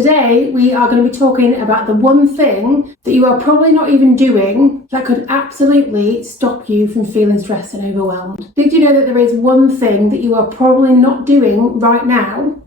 Today, we are going to be talking about the one thing that you are probably not even doing that could absolutely stop you from feeling stressed and overwhelmed. Did you know that there is one thing that you are probably not doing right now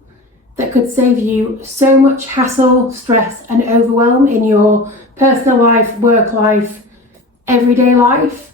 that could save you so much hassle, stress, and overwhelm in your personal life, work life, everyday life?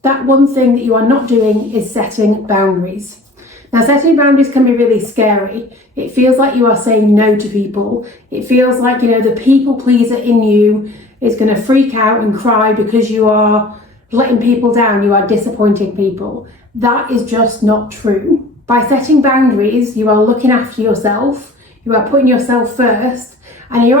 That one thing that you are not doing is setting boundaries. Now, setting boundaries can be really scary. It feels like you are saying no to people. It feels like, the people pleaser in you is going to freak out and cry because you are letting people down, you are disappointing people. That is just not true. By setting boundaries, you are looking after yourself, you are putting yourself first, and you're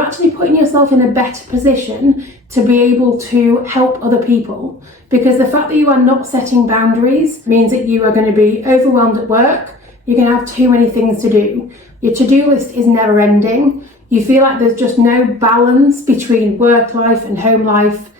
actually putting yourself in a better position to be able to help other people. Because the fact that you are not setting boundaries means that you are going to be overwhelmed at work, you're going to have too many things to do. Your to-do list is never ending. You feel like there's just no balance between work life and home life.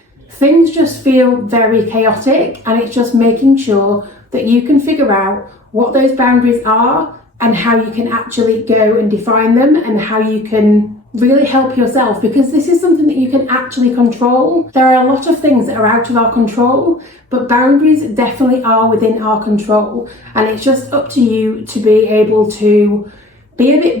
Things just feel very chaotic, and it's just making sure that you can figure out what those boundaries are and how you can actually go and define them and how you can really help yourself, because this is something that you can actually control. There are a lot of things that are out of our control, but boundaries definitely are within our control, and it's just up to you to be able to be a bit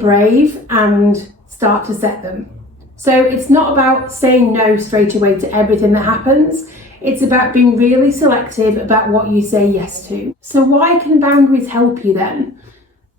brave and start to set them. So it's not about saying no straight away to everything that happens. It's about being really selective about what you say yes to. So why can boundaries help you then?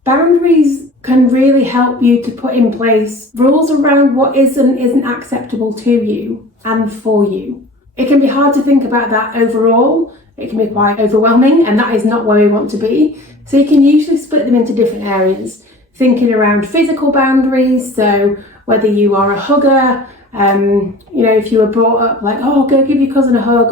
Boundaries can really help you to put in place rules around what is and isn't acceptable to you and for you. It can be hard to think about that overall. It can be quite overwhelming, and that is not where we want to be. So you can usually split them into different areas. Thinking around physical boundaries, so whether you are a hugger, if you were brought up like, oh, go give your cousin a hug,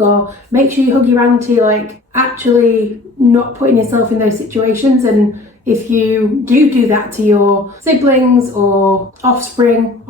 or make sure you hug your auntie, like actually not putting yourself in those situations. And if you do that to your siblings or offspring,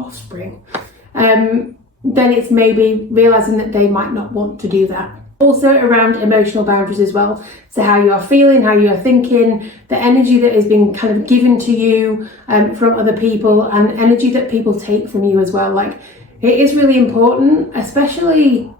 then it's maybe realising that they might not want to do that. Also around emotional boundaries as well. So how you are feeling, how you are thinking, the energy that is being kind of given to you from other people, and energy that people take from you as well. Like, it is really important, especially,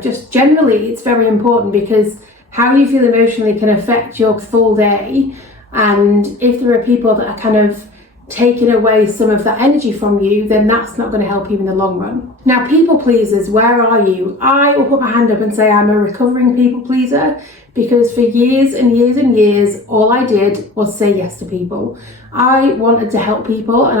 just generally it's very important, because how you feel emotionally can affect your full day. And if there are people that are kind of taking away some of that energy from you, then that's not going to help you in the long run. Now, people pleasers, where are you? I will put my hand up and say I'm a recovering people pleaser, because for years and years and years, all I did was say yes to people. I wanted to help people, and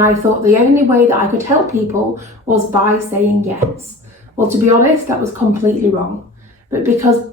I thought the only way that I could help people was by saying yes. Well, to be honest, that was completely wrong. But because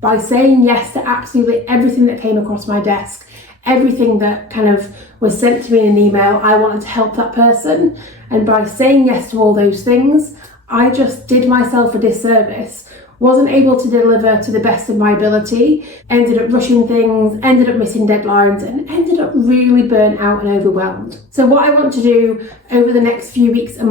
by saying yes to absolutely everything that came across my desk, everything that kind of was sent to me in an email, I wanted to help that person. And by saying yes to all those things, I just did myself a disservice. Wasn't able to deliver to the best of my ability, ended up rushing things, ended up missing deadlines, and ended up really burnt out and overwhelmed. So what I want to do over the next few weeks and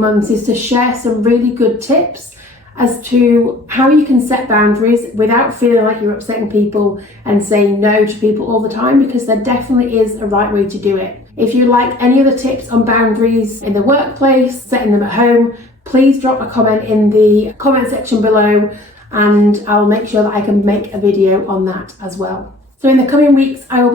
months is to share some really good tips as to how you can set boundaries without feeling like you're upsetting people and saying no to people all the time, because there definitely is a right way to do it. If you like any other tips on boundaries in the workplace, setting them at home, please drop a comment in the comment section below, and I'll make sure that I can make a video on that as well. So in the coming weeks, I will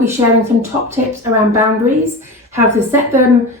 be sharing some top tips around boundaries, how to set them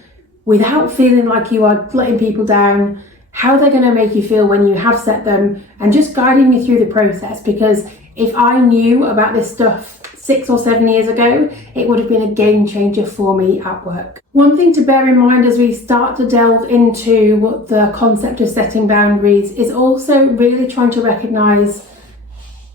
without feeling like you are letting people down, how they're going to make you feel when you have set them, and just guiding you through the process. Because if I knew about this stuff 6 or 7 years ago, it would have been a game changer for me at work. One thing to bear in mind as we start to delve into the concept of setting boundaries is also really trying to recognise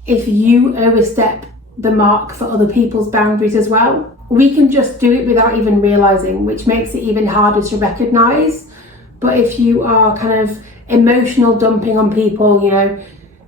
if you overstep the mark for other people's boundaries as well. We can just do it without even realising, which makes it even harder to recognise. But if you are kind of emotional dumping on people,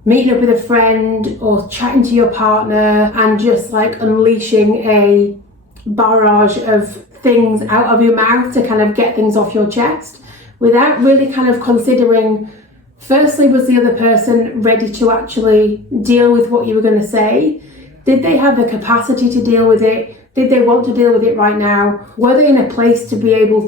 meeting up with a friend or chatting to your partner and just like unleashing a barrage of things out of your mouth to kind of get things off your chest without really kind of considering, firstly, was the other person ready to actually deal with what you were going to say? Did they have the capacity to deal with it? Did they want to deal with it right now? Were they in a place to be able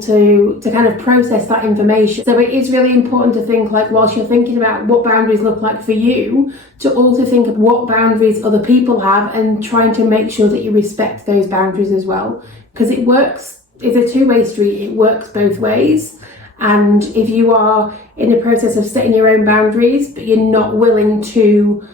to kind of process that information? So it is really important to think, like, whilst you're thinking about what boundaries look like for you, to also think of what boundaries other people have and trying to make sure that you respect those boundaries as well. Because it works, it's a two-way street, it works both ways. And if you are in the process of setting your own boundaries, but you're not willing to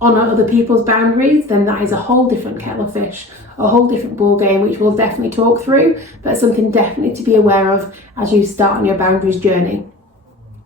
honour other people's boundaries, then that is a whole different kettle of fish, a whole different ball game, which we'll definitely talk through, but something definitely to be aware of as you start on your boundaries journey.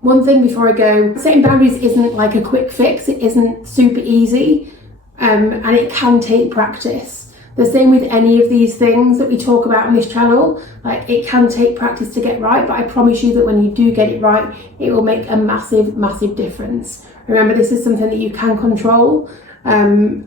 One thing before I go, setting boundaries isn't like a quick fix, it isn't super easy, and it can take practice. The same with any of these things that we talk about on this channel, like it can take practice to get right, but I promise you that when you do get it right, it will make a massive, massive difference. Remember, this is something that you can control, and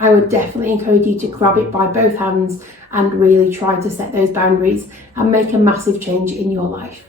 I would definitely encourage you to grab it by both hands and really try to set those boundaries and make a massive change in your life.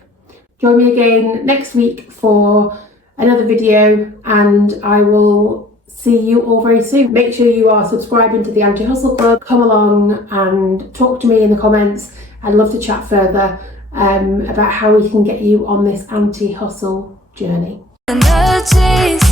Join me again next week for another video, and I will see you all very soon. Make sure you are subscribing to the Anti-Hustle Club. Come along and talk to me in the comments. I'd love to chat further about how we can get you on this anti-hustle journey. Another chase,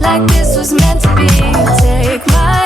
like this was meant to be. Take my